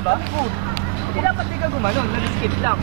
ba? Hindi dapat di ka gumanon, nag-skip lang.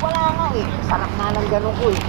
Wala nga eh. Sarap na ng ganun ko eh.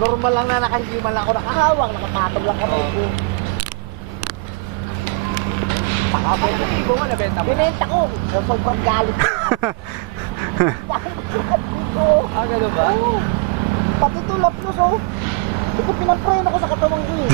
Normal lang na nakahiman lang ako nakahawang, nakapatog lang kamay ko. Ano yung ibo mo nabenta mo? Binenta ko. Sobrang galit. Ah, gano'n ba? Oo. Pati ito lapnos oh. Ito pinamprayan ako sa katawan ko eh.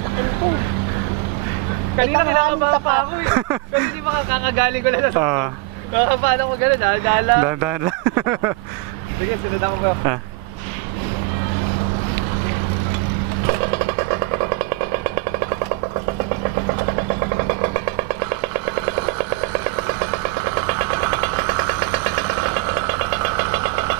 Sakin ko. Kanina kinakabahan pa ako eh. Kasi di makakagaling ko lang na sa... Nakakabahan ako gano'n, dala. Dahan-dahan lang. Sige, sunod ako ba?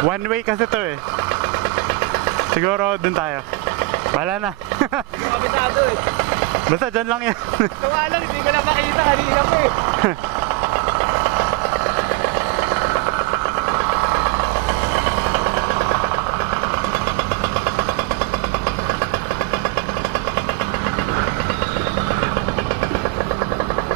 1 way kasi to eh. Siguro dun tayo. Wala na. Kabisado eh. Basta dyan lang yan. Tuwa lang, hindi ko na makita kanina po eh.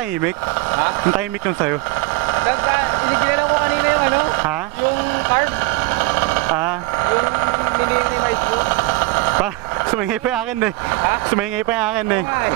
Tahimik? Ha? Ang tahimik yung sa'yo? Inigilan ko kanina yung ano? Ha? Yung card? Ah? Yung minimize ko? Pa, sumingay pa yung akin eh. Ha? Sumingay pa yung akin eh. Oo nga eh.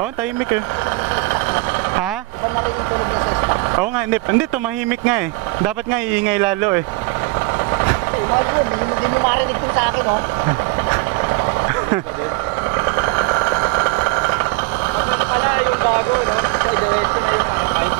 Oo, tahimik eh. Ha? Iba na rin yung tunog na sa stock. Oo nga, hindi tumahimik nga eh. Dapat nga iingay lalo eh. Eh, mahal ko, hindi mo marinig ito sa akin oh. Yung bago, no? So, diretso na yung Alpine.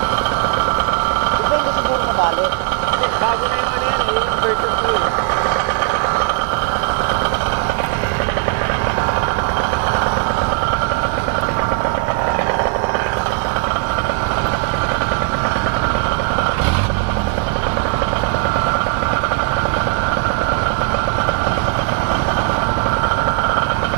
Iba hindi siguro nabali. Bago na yung ano yan, yung version 2 eh.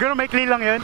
Siguro maikli lang yun.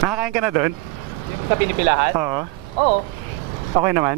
Nakakain ka na doon? Yung sa pinipilahan? Oo. Oo. Okay naman?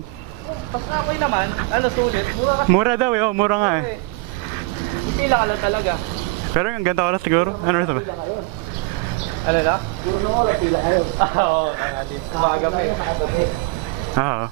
Basta okay naman. Ano, sulit. Mura kasi. Mura daw eh. Oh, mura nga eh. Pipila ka lang talaga. Pero yung ganda oras siguro. Ano na sabi? Ano na? Puro na oras, pila kayo. Oo. Umaga pa eh. Oo.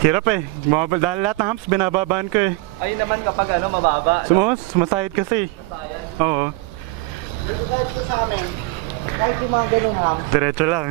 Hirap eh. Dahil lahat ng humps binababaan ko eh. Ayun naman kapag ano, mababa. Sumasayad kasi. Oo. Dito kahit ito sa amin, kahit yung mga ganun ham, Diretso lang.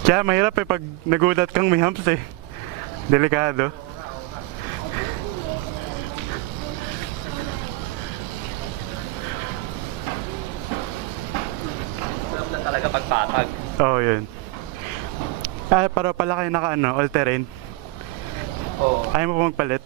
Kaya mahirap eh pag nagulat kang may humps eh. Delikado. Sarap lang talaga pagpatag. Oo, yun. Para pala kayo naka ano, all terrain. Oo. Ayaw mo pa magpalit?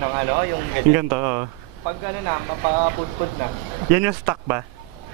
Ng ano, yung Yung ganyan. ganito, oo. Pag ano na, mapapudpud na. Yan yung stock ba?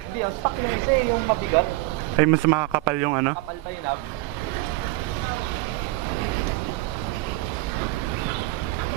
Hindi, ang stock na isa eh, yung mabigat. Ay, mas makakapal yung ano? Kapal pa yun ah.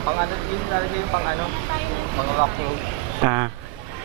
Pang ano, yun talaga yung pang ano, mga rock road. Ah.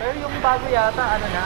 Pero yung bago yata, ano na,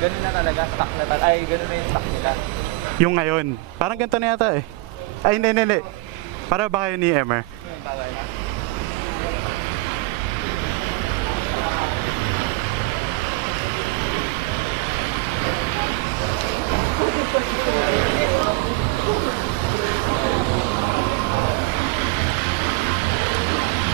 ganun na talaga, stock na talaga. Ay, ganun na yung stock nila. Yung ngayon. Parang ganito na yata eh. Ay, hindi. Para ba kayo ni Emer? Yung bagay na.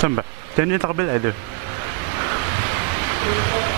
Saan ba? Diyan yung sa kabila, doon.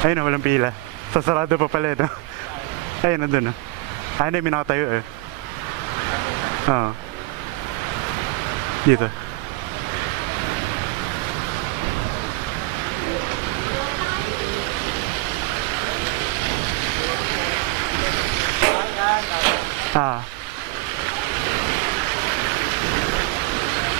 Ayun na, walang pila. Sasarado pa pala, no? Ayun na doon, no? Ayun na, may nakatayo eh. Oo. Dito. Ah.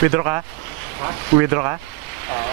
Withdraw ka? Ha? Withdraw ka? Oo.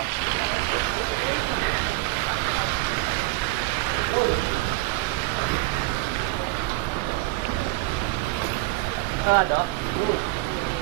Ano?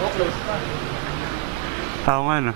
Oh, close pa. Oo nga, no?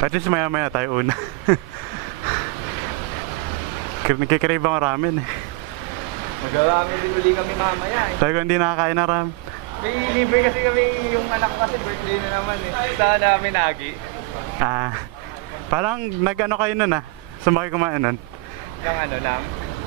At least maya-maya tayo una. Nagkikrave ang ramen eh. Mag-arami din uli kami mamaya eh. Sabi ko hindi nakakain ng ramen. May libre kasi kami, yung anak ko kasi birthday na naman eh. Saan namin nagi? Ah, parang nag-ano kayo nun ah. Sumakay kumain nun. Yung ano lang.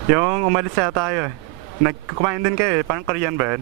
Yung umalis yata tayo eh. Nagkumain din kayo eh. Parang Korean ba yun?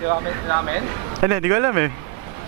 Yung ramen? Hindi ko alam eh.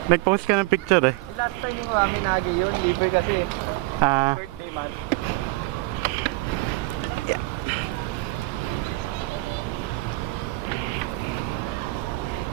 Nag-post ka ng picture eh. Last time yung ramen nagi yun, libre kasi. Ah, Birthday month.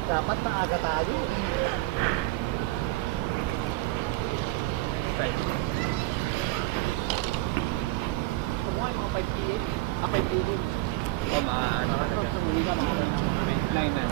dapat maaga tayo. Kumuha yung mga 5 p.m. 5 p.m. O maano ka na. Sumuwi ka mga Wait line na.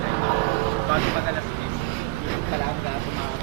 Bago pa alas 10. talaga sumaga.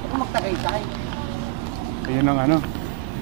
Ako magtagay-tay. yun ang ano.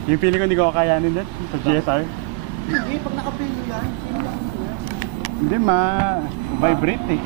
Yung feeling ko hindi ko kakayanin dyan sa GSR. Hindi, pag nakapilo yan, sino lang mo yan? Hindi, ma-vibrate eh.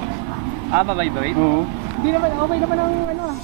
Ah, ma-vibrate? Oo. Hindi naman, okay naman ang ano ah.